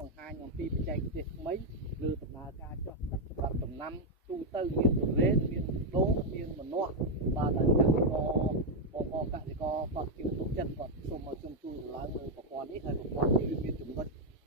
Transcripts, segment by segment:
បង្ហាញអំពីបច្ចេកទេសថ្មីលើដំណើរការចោះទឹកសម្រាប់ដំណាំទូទៅមានទុរេនមានដូងមានម្នាស់បាទហើយកសិករបងប្អូនកសិករគាត់ជឿទុកចិត្តគាត់សូមឲ្យខ្ញុំជួយឡើងលើប្រព័ន្ធនេះហើយប្រព័ន្ធនេះវាមានចំណុច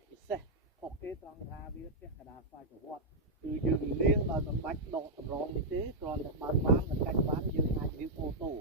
ពិសេសខុសគេត្រង់ថាវាផ្ទះកណ្ដាលស្វ័យប្រវត្តិគឺយើងលាងដោយមិនបាច់ដកតម្រងនេះទេគ្រាន់តែបើកបាននិងកាច់បានយើងអាចលាងអូតូ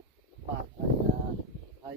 បាទហើយ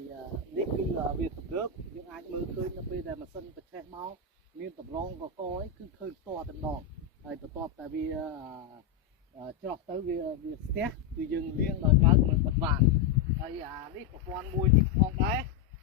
នេះគឺវាទំនើបយើងអាចមើលឃើញនៅពេលដែលម៉ាស៊ីនប្រឆេះមកមានតម្រងកកអីគឺឃើញផ្ទាល់តែម្ដងហើយបន្ទាប់តែវាច្រោះទៅវាស្ទះគឺយើងលាងដោយបើកមិនបិទបានហើយនេះប្រព័ន្ធមួយនេះផងដែរ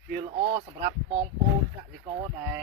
វាល្អសម្រាប់បងប្អូនកសិករដែល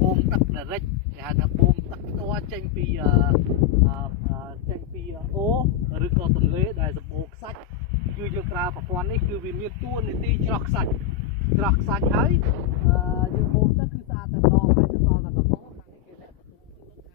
បូមទឹកដរិចគេហៅថាបូមទឹកផ្ទាល់ចេញពីអូឬក៏ទន្លេដែលសម្បូរខ្សាច់គឺយើងប្រើប្រព័ន្ធនេះគឺវាមានតួនាទីច្រោះខ្សាច់ហើយយើងបូមទឹកគឺស្អាតតែម្ដងហើយទៅដល់តែកកខាងនេះគេដាក់បន្ទូទឹក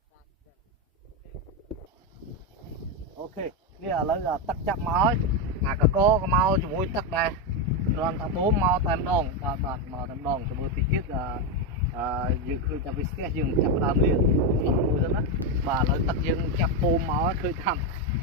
ខាងកកអូខេនេះឥឡូវទឹកចាប់មកហើយកកក៏មកជាមួយទឹកដែរគ្រាន់តែបូមមកតែម្ដងបាទមកតែម្ដងជាមួយទីទៀតយើងឃើញតែវាស្ទះយើងចាប់ដើមលាងឆ្លងមួយទៅណាបាទឥឡូវទឹកយើងចាប់បូមមកឃើញថា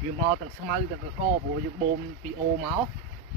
វាមកទាំងស្មៅទាំងកកព្រោះយើងបូមពីអូមក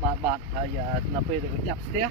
បាទហើយនៅពេលដែលចាប់ស្ទះ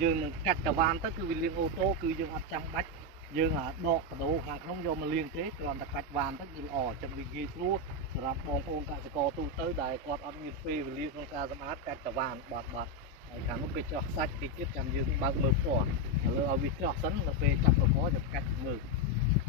យើងនឹងកាត់តវ៉ានទៅគឺវាលាងអូតូគឺយើងអត់ចាំបាច់យើងដកបដូរខាងក្នុងយកមកលាងទេគ្រាន់តែកាច់វ៉ានទៅគឺល្អចឹងវាងាយស្រួលសម្រាប់បងប្អូនកសិករទូទៅដែលគាត់អត់មានពេលវេលាក្នុងការសម្អាតកាច់តវ៉ានបាទហើយខាងនោះគេច្រោះសាច់តិចទៀតចាំយើងបើកមើលផ្ទាល់ឥឡូវឲ្យវាច្រោះសិនទៅពេលចាប់កកចាំកាច់មើល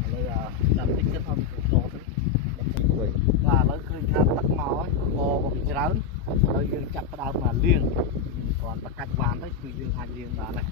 ឥឡូវចាំតិចទៀតឲ្យវាច្រោះសិនបាទឥឡូវឃើញថាទឹកមកហើយកកក៏វាច្រើនហើយយើងចាប់ផ្ដើមមកលាងគ្រាន់តែកាច់វ៉ានទៅគឺយើងអាចលាងបានហើយ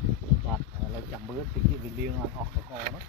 បាទឥឡូវចាំមើលតិចទៀតវាលាងអស់កកនោះ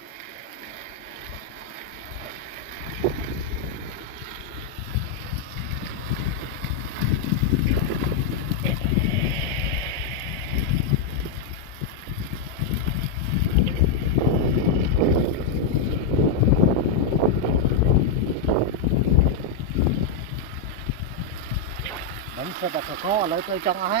សិតតែកកឥឡូវទៅចង់អស់ហ៎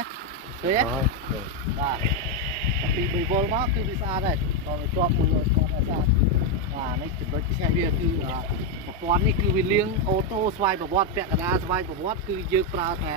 ឃើញទេបាទពី3វល់មកគឺវាស្អាតហើយតើជាប់មួយគាត់ស្អាតបាទនេះចំណុចពិសេសវាគឺប្រព័ន្ធនេះគឺវាលាងអូតូស្វ័យប្រវត្តិពាក់កណ្ដាលស្វ័យប្រវត្តិគឺយើងប្រើតែ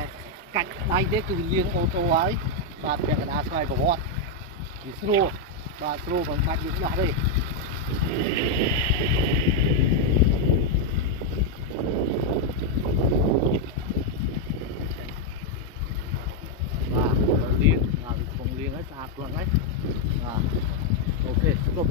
កាច់ដៃទេគឺវាលាងអូតូហើយបាទពាក់កណ្ដាលស្វ័យប្រវត្តិវាស្រួលបាទស្រួលមិនបាច់យើងដោះទេស្អាតខ្លួនហើយបាទអូខេស្គប់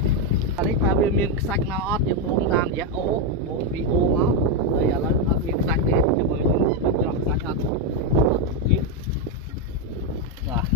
អានេះតើវាមានខ្សាច់មកអត់យើងបូមតាមរយៈអូបូមពីអូមកហើយឥឡូវអត់មានខ្សាច់ទេជាមួយច្រោះខ្សាច់អត់ទៀតបាទ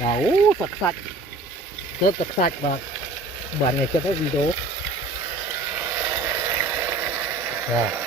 អូសាច់ខ្សាច់ទៅទឹកខ្សាច់បាទនេះចិត្តទៅវីដេអូបាទ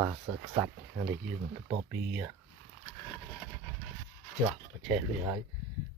បាទសខ្សាច់នេះយើងបន្ទាប់ពីច្រោះប្រឆេះវាហើយ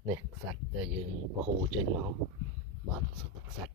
នេះខ្សាច់ដែលយើងបហូរចេញមកបាទសខ្សាច់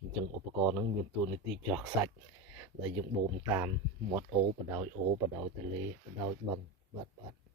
អញ្ចឹងឧបករណ៍ហ្នឹងមានតួនាទីច្រោះខ្សាច់ដែលយើងបូមតាមមាត់អូបដោយទន្លេបដោយបឹងបាទ